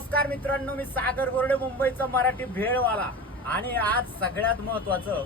नमस्कार मित्रांनो, मी सागर गोरडे, मुंबईचा मराठी भेळवाला. आणि आज सगळ्यात महत्त्वाचं,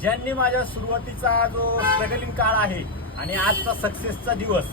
ज्यांनी माझ्या सुरुवातीचा जो स्ट्रगलिंग काळ आहे आणि आजचा सक्सेसचा दिवस,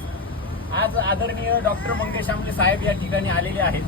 आज आदरणीय डॉक्टर मंगेश आमले साहेब या ठिकाणी आलेले आहेत.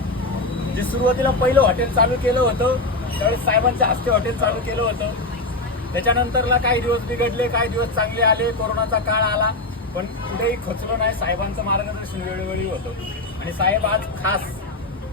जे सुरुवातीला पहिलं हॉटेल चालू केलं होतं त्यावेळेस साहेबांच्या हस्ते हॉटेल चालू केलं होतं. त्याच्यानंतरला काही दिवस बिघडले, काही दिवस चांगले आले, कोरोनाचा काळ आला, पण कुठेही खचलो नाही. साहेबांचं मार्गदर्शन वेळोवेळी होतं आणि साहेब आज खास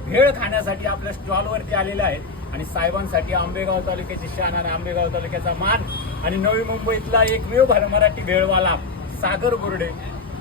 भेळ खाण्यासाठी आपल्या स्टॉलवरती आलेले आहेत. आणि साहेबांसाठी आंबेगाव तालुक्याची शान आणि आंबेगाव तालुक्याचा मान आणि नवी मुंबईतला एकमेव मराठी भेळवाला सागर गोरडे.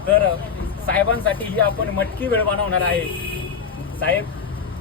तर साहेबांसाठी ही आपण मटकी भेळ बनवणार आहे. साहेब,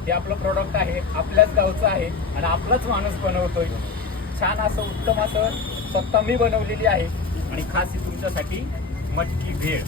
हे आपलं प्रोडक्ट आहे, आपल्याच गावचं आहे आणि आपलाच माणूस बनवतोय. छान असं उत्तम असं स्वतः मी बनवलेली आहे आणि खास ही तुमच्यासाठी मटकी भेळ.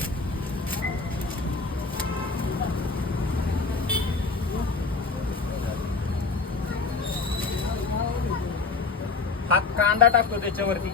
हा कांदा टाकतो त्याच्यावरती.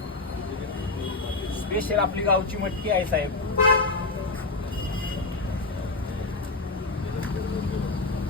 स्पेशल आपली गावची मटकी आहे साहेब.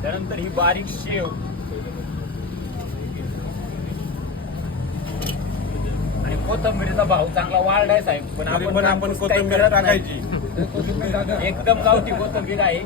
त्यानंतर ही बारीक शेव आणि कोथिंबीरीचा भाव चांगला वाढलाय साहेब. पण आपण कोथिंबीर टाकायची. एकदम गावठी कोथिंबीर आहे,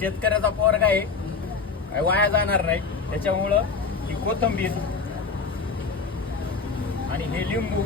शेतकऱ्याचा पोरगा आहे, वाया जाणार नाही. त्याच्यामुळं ही कोथिंबीर आणि हे लिंबू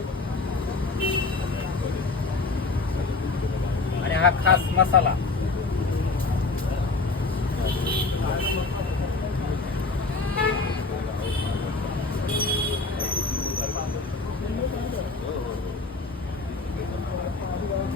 आणि हा खास मसाला.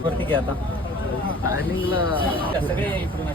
वरती घ्या आता टायमिंगला सगळे इकडून.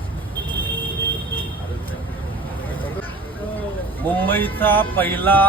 मुंबईचा पहिला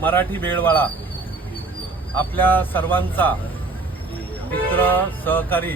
मराठी भेळवाला, आपल्या सर्वांचा मित्र सहकारी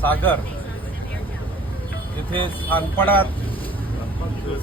सागर इथे सानपडात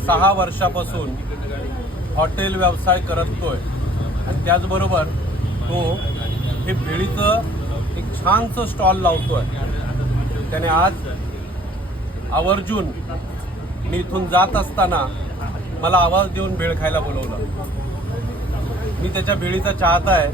6 वर्षापासून हॉटेल व्यवसाय करतोय. आणि त्याचबरोबर तो हे भेळीचं एक छानसं स्टॉल लावतोय. त्याने आज आवर्जून मी इथून जात असताना मला आवाज देऊन भेळ खायला बोलवलं. मी त्याच्या भेळीचा चाहता आहे.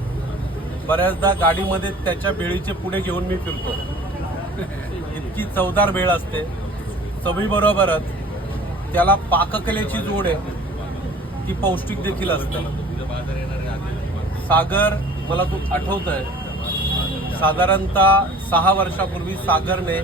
बऱ्याचदा गाडीमध्ये त्याच्या भेळीचे पुढे घेऊन मी फिरतो. इतकी चवदार भेळ असते. चवीबरोबरच त्याला पाककलेची जोड आहे, ती पौष्टिक देखील असते. सागर, मला तू आठवतंय, साधारणतः 6 वर्षापूर्वी सागरने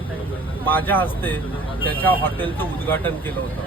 माझ्या हस्ते त्याच्या हॉटेलचं उद्घाटन केलं होतं.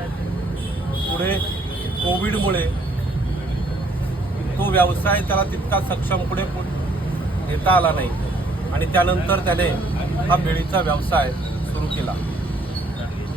पुढे कोविडमुळे तो व्यवसाय त्याला तितका सक्षम पुढे नेता आला नाही आणि त्यानंतर त्याने हा भेळीचा व्यवसाय सुरू केला.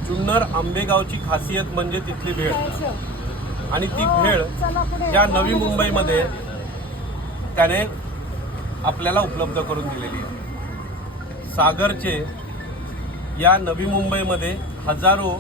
जुन्नर आंबेगावची खासियत म्हणजे तिथली भेळ. आणि ती भेळ या नवी मुंबईमध्ये त्याने आपल्याला उपलब्ध करून दिलेली आहे. सागरचे या नवी मुंबईमध्ये हजारो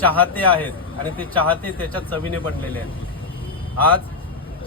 चाहते आहेत आणि ते चाहते त्याच्या चवीने बनलेले आहेत. आज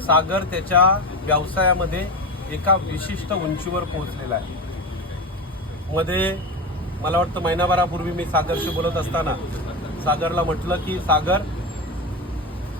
सागर त्याच्या व्यवसायामध्ये एका विशिष्ट उंचीवर पोहोचलेला आहे. मध्ये मला वाटतं महिनाभरापूर्वी मी सागरशी बोलत असताना सागरला म्हटलं की सागर,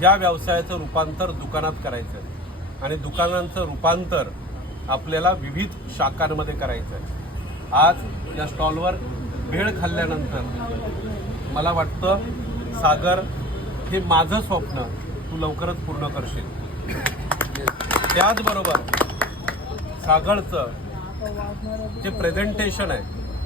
या व्यवसायाचं रूपांतर दुकानात करायचं आहे आणि दुकानांचं रूपांतर आपल्याला विविध शाखांमध्ये करायचं आहे. आज या स्टॉलवर भेळ खाल्ल्यानंतर मला वाटतं सागर, हे माझं स्वप्न तू लवकरच पूर्ण करशील. त्याचबरोबर सागरचं जे प्रेझेंटेशन आहे,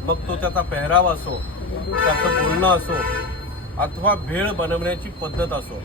मग तो त्याचा पेहराव असो, त्याचं बोलणं असो अथवा भेळ बनवण्याची पद्धत असो,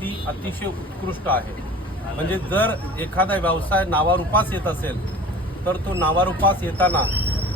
ती अतिशय उत्कृष्ट आहे. म्हणजे जर एखादा व्यवसाय नावारूपास येत असेल तर तो नावारूपास येताना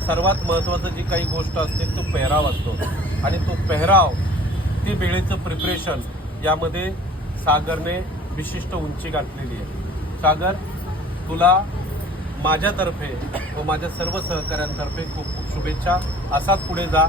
सर्वात महत्त्वाचं जी काही गोष्ट असते तो पेहराव असतो. आणि तो पेहराव, ते भेळीचं प्रिपरेशन, यामध्ये सागरने विशिष्ट उंची गाठलेली आहे. सागर, तुला माझ्यातर्फे व माझ्या सर्व सहकाऱ्यांतर्फे खूप खूप शुभेच्छा. असाच पुढे जा.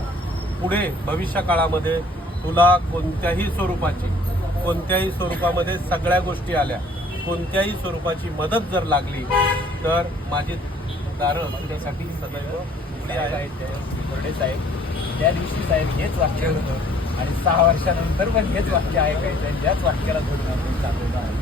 पुढे भविष्य काळामध्ये तुला कोणत्याही स्वरूपामध्ये सगळ्या गोष्टी आल्या, कोणत्याही स्वरूपाची मदत जर लागली तर माझी दारं तुझ्यासाठी सदैव उघडी आहेत. साहेब, त्या दिवशी साहेब हेच वाक्य होतं आणि 6 वर्षानंतर पण हेच वाक्य ऐकायचं आहे, याच वाक्याला धरून आपण चाललेलो आहे.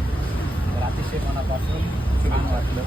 तर अतिशय मनापासून छान वाटलं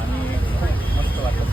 आणि खूप मस्त वाटलं.